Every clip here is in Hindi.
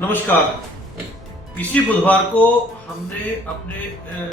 नमस्कार। इसी बुधवार को हमने अपने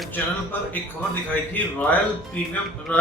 चैनल पर एक खबर दिखाई थी रॉयल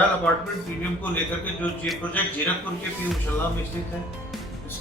अपार्टमेंट प्रीमियम को लेकर के, जो प्रोजेक्ट जीरकपुर के पीर मुशल्ला में स्थित है। इस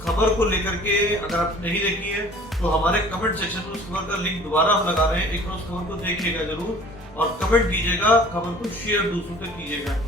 खबर को लेकर के अगर आप नहीं देखी है तो हमारे कमेंट सेक्शन में उस खबर का लिंक दोबारा हम लगा रहे हैं। एक बार उस खबर को देखिएगा जरूर और कमेंट कीजिएगा, खबर को शेयर दूसरों तक कीजिएगा।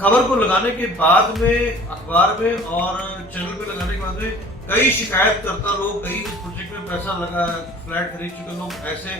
खबर को लगाने के बाद में अखबार में और चैनल पे लगाने के बाद में कई शिकायतकर्ता लोग, कई इस प्रोजेक्ट में पैसा लगा फ्लैट खरीद चुके लोग, ऐसे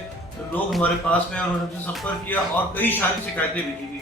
लोग हमारे पास में और उन्होंने संपर्क किया और कई सारी शिकायतें भेजी गई।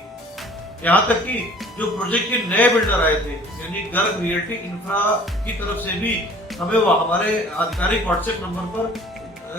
यहाँ तक कि जो प्रोजेक्ट के नए बिल्डर आए थे यानी गर्ग रियल्टी इंफ्रा की तरफ से भी हमें वो हमारे आधिकारिक व्हाट्सएप नंबर पर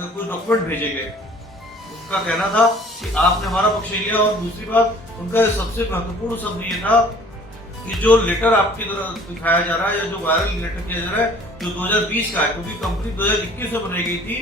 कुछ डॉक्यूमेंट भेजे गए। उनका कहना था कि आपने हमारा पक्ष लिया और दूसरी बात उनका सबसे महत्वपूर्ण शब्द ये था कि जो लेटर आपकी तरफ दिखाया जा रहा है या जो वायरल लेटर किया जा रहा है जो 2020 का है, क्योंकि कंपनी 2021 में बनाई गई थी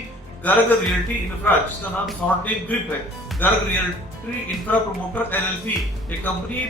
गर्ग रियल्टी इंफ्रा, जिसका नाम शॉर्ट नेम ग्रिप है, Garg realty infra promoter LLP. ये कंपनी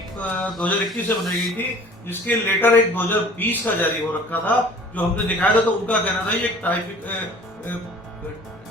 2021 में बनाई गई थी, जिसके लेटर एक 2020 का जारी हो रखा था। जो हमने दिखाया था तो उनका कहना था ये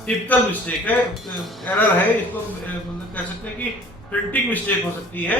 टिपिकल मिस्टेक है, एरर है, इसको मतलब कह सकते हैं कि प्रिंटिंग मिस्टेक हो सकती है,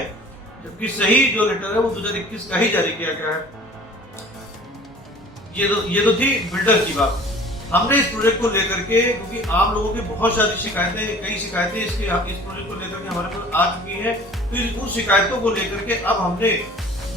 जबकि सही जो लेटर है वो 2021 का ही जारी किया गया है। ये तो थी बिल्डर की बात। हमने इस प्रोजेक्ट को लेकर के, क्योंकि आम लोगों की बहुत सारी शिकायतें, कई शिकायतें इस प्रोजेक्ट को लेकर के हमारे पास आ चुकी है, तो उस शिकायतों को लेकर के अब हमने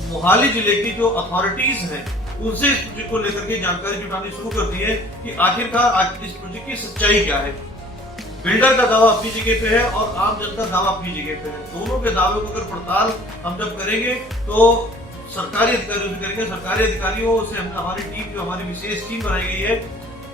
मोहाली जिले की जो अथॉरिटीज हैं उनसे इस प्रोजेक्ट को लेकर के जानकारी जुटानी शुरू कर दी है कि आखिरकार इस प्रोजेक्ट की सच्चाई क्या है। बिल्डर का दावा अपनी जगह पे है और आम जनता दावा अपनी जगह पे है। दोनों के दावे को अगर पड़ताल हम जब करेंगे तो सरकारी अधिकारियों से करेंगे। सरकारी अधिकारियों से हमारी टीम, जो हमारी विशेष टीम बनाई गई है,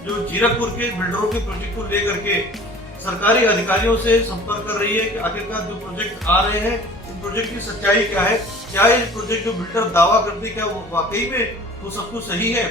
जो जीरकपुर के बिल्डरों के प्रोजेक्ट को लेकर के सरकारी अधिकारियों से संपर्क कर रही है कि आखिरकार जो प्रोजेक्ट आ रहे हैं उन प्रोजेक्ट की सच्चाई क्या है, क्या ये प्रोजेक्ट जो बिल्डर दावा करते क्या वो वाकई में वो सब कुछ सही है।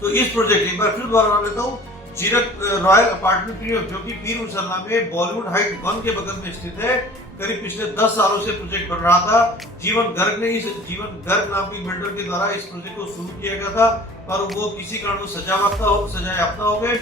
तो इस प्रोजेक्ट एक बार फिर दोबारा लेता हूँ, रॉयल अपार्टमेंट प्रीमियम, जो कि पीर मुशल्ला में बॉलीवुड हाइट 1 के बगल में स्थित है। करीब पिछले 10 सालों से प्रोजेक्ट बन रहा था। जीवन गर्ग नाम के बिल्डर के द्वारा इस प्रोजेक्ट को शुरू किया गया था, पर वो किसी कारण वो सजायाफ्ता हो गए।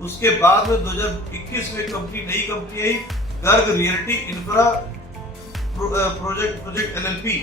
उसके बाद में 2021 में नई कंपनी आई Garg realty infra project LLP.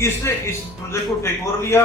इसने इस प्रोजेक्ट को टेक ओवर लिया।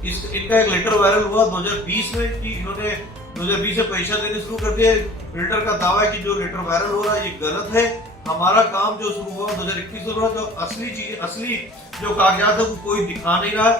इनका एक लेटर वायरल हुआ 2020 में कि इन्होंने 2020 में पैसा देने शुरू कर दिया। बिल्डर का दावा है कि जो लेटर वायरल हो रहा है ये गलत है, हमारा काम जो शुरू हुआ 2021 में हुआ, तो असली जो कागजात है वो कोई दिखा नहीं रहा है।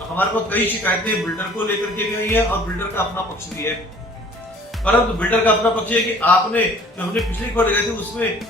हमारे पास कई शिकायतें बिल्डर को लेकर के गई है और बिल्डर का अपना पक्ष भी है, परंतु बिल्डर का अपना पक्ष है कि आपने जो हमने पिछली खबर दिखाई थी उसमें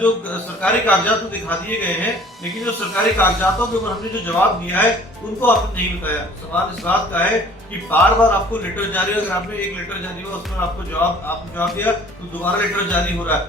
जो सरकारी कागजात तो दिखा दिए गए हैं, लेकिन जो सरकारी कागजातों के ऊपर हमने जो जवाब दिया है उनको आपने नहीं बताया। सवाल इस बात का है कि बार बार आपको लेटर जारी हो, अगर आपने एक लेटर जारी हुआ उस पर आपने जवाब दिया तो दोबारा लेटर जारी हो रहा है।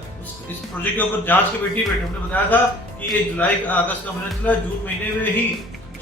इस प्रोजेक्ट के ऊपर जांच कमेटी बैठी, हमने बताया था कि ये अगस्त का महीना चला, जून महीने में ही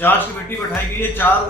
जांच कमेटी बैठाई गई है, 4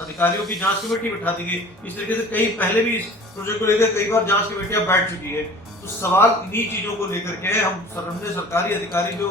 अधिकारियों की जांच कमेटी बैठा दी गई। इस तरीके से कई पहले भी इस प्रोजेक्ट को लेकर कई बार जांच कमेटियां बैठ चुकी है। तो सवाल इन्हीं चीजों को लेकर के है। हमने सरकारी अधिकारी जो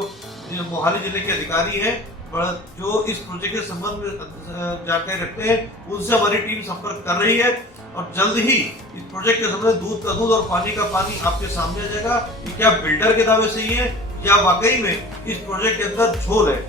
मोहाली जिले के अधिकारी हैं, जो इस प्रोजेक्ट के संबंध में जानकारी रखते हैं, उनसे हमारी टीम संपर्क कर रही है और जल्द ही इस प्रोजेक्ट के संबंध में दूध का दूध और पानी का पानी आपके सामने आ जाएगा कि क्या बिल्डर के दावे सही है या वाकई में इस प्रोजेक्ट के अंदर झोल है।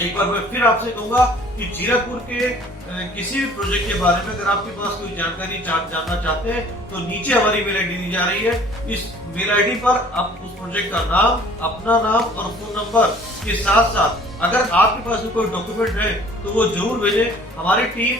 एक बार मैं फिर आपसे कहूंगा कि जीरकपुर के किसी भी प्रोजेक्ट के बारे में अगर आपके पास कोई जानकारी जानना चाहते हैं तो नीचे हमारी मेल आईडी दी जा रही है। इस मेल आईडी पर आप उस प्रोजेक्ट का नाम, अपना नाम और फोन नंबर के साथ साथ अगर आपके पास कोई डॉक्यूमेंट है तो वो जरूर भेजें। हमारी टीम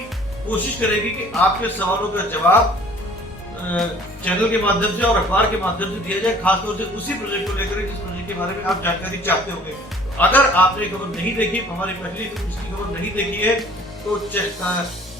कोशिश करेगी कि आपके सवालों का जवाब चैनल के माध्यम से और अखबार के माध्यम से दिया जाए, खासतौर से उसी प्रोजेक्ट को लेकर जिस प्रोजेक्ट के बारे में आप जानकारी चाहते होंगे। अगर आपने खबर नहीं देखी, हमारी पिछली खबर नहीं देखी है तो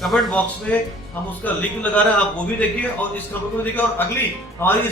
कमेंट बॉक्स में हम उसका लिंक लगा रहे हैं, आप वो भी देखिए और इस खबर को भी देखिए और अगली हमारी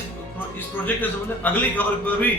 इस प्रोजेक्ट के संबंध में अगली खबर पर भी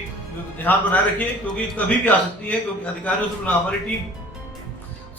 ध्यान बनाए रखिए, क्योंकि कभी भी आ सकती है। क्योंकि अधिकारियों से हमारी टीम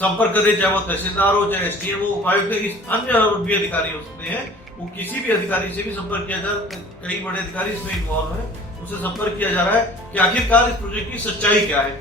संपर्क करे, चाहे वो तहसीलदार हो, चाहे एसडीएम हो, उपायुक्त, अन्य भी अधिकारी हो सकते हैं, वो किसी भी अधिकारी से भी संपर्क किया जाए। कई बड़े अधिकारी इसमें इन्वॉल्व है, उससे संपर्क किया जा रहा है कि आखिरकार इस प्रोजेक्ट की सच्चाई क्या है।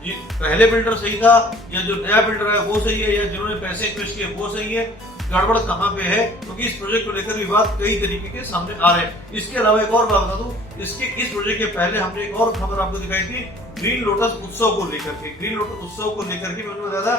पहले बिल्डर सही था या जो नया बिल्डर है वो सही है या जिन्होंने पैसे इन्वेस्ट किए वो सही है। गड़बड़ कहाँ पे है, क्योंकि इस प्रोजेक्ट को लेकर विवाद कई तरीके के सामने आ रहे हैं। इसके अलावा एक और बात बता दूं, इस प्रोजेक्ट के पहले हमने एक और खबर आपको दिखाई थी ग्रीन लोटस उत्सव को लेकर के। ग्रीन लोटस उत्सव को लेकर के मैंने बताया था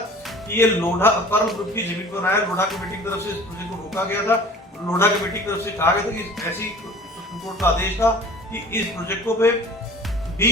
कि ये लोढ़ा पर्ल ग्रुप की जमीन पर आया। लोढ़ा कमेटी की तरफ से इस प्रोजेक्ट को रोका गया था। लोढ़ा कमेटी की तरफ से कहा गया था कि ऐसी सुप्रीम कोर्ट का आदेश था कि इस प्रोजेक्ट को पे भी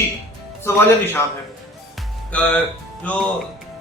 सवालिया निशान है। जो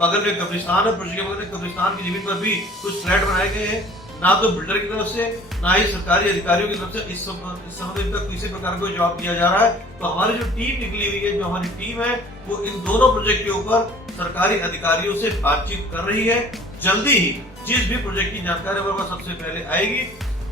बगल में कब्रिस्तान है, प्रोजेक्ट के बगल में कब्रिस्तान की जमीन पर भी कुछ फ्लैट बनाए गए हैं। ना तो बिल्डर की तरफ से ना ही सरकारी अधिकारियों की तरफ से इस संबंध में तक किसी प्रकार का जवाब दिया जा रहा है। तो हमारी जो टीम निकली हुई है, जो हमारी टीम है, वो इन दोनों प्रोजेक्ट के ऊपर सरकारी अधिकारियों से बातचीत कर रही है। जल्दी ही जिस भी प्रोजेक्ट की जानकारी हमारे पास सबसे पहले आएगी,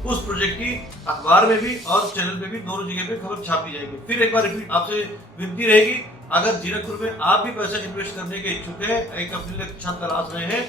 उस प्रोजेक्ट की अखबार में भी और चैनल में भी दोनों जगह पे खबर छापी जाएगी। फिर एक बार आपसे विनती रहेगी, अगर जीरकपुर में आप भी पैसा इन्वेस्ट करने के इच्छुक है, एक अपने लिए छत तलाश रहे हैं,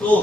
तो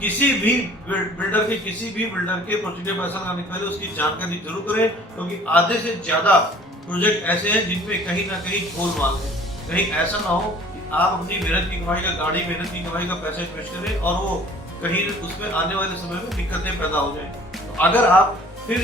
किसी भी बिल्डर के प्रोजेक्ट में पैसा लगाने के पहले उसकी जानकारी जरूर करें, क्योंकि आधे से ज्यादा प्रोजेक्ट ऐसे हैं जिनमें कहीं ना कहीं गोलमाल है। कहीं ऐसा ना हो कि आप अपनी मेहनत की कमाई का, गाड़ी मेहनत की कमाई का पैसा इन्वेस्ट करें और वो कहीं उसमें आने वाले समय में दिक्कतें पैदा हो जाए। तो अगर आप फिर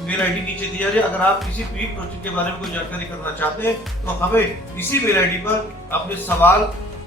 मेल आईडी नीचे दिया जाए, अगर आप किसी भी प्रोजेक्ट के बारे में कोई जानकारी करना चाहते हैं तो हमें इसी मेल आईडी पर अपने सवाल,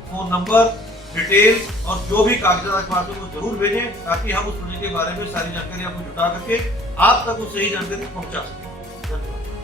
फोन नंबर, डिटेल और जो भी कागजात अखबार को जरूर भेजें, ताकि हम उस प्रोजेक्ट के बारे में सारी जानकारी आपको जुटा करके आप तक उस सही जानकारी पहुंचा सकें।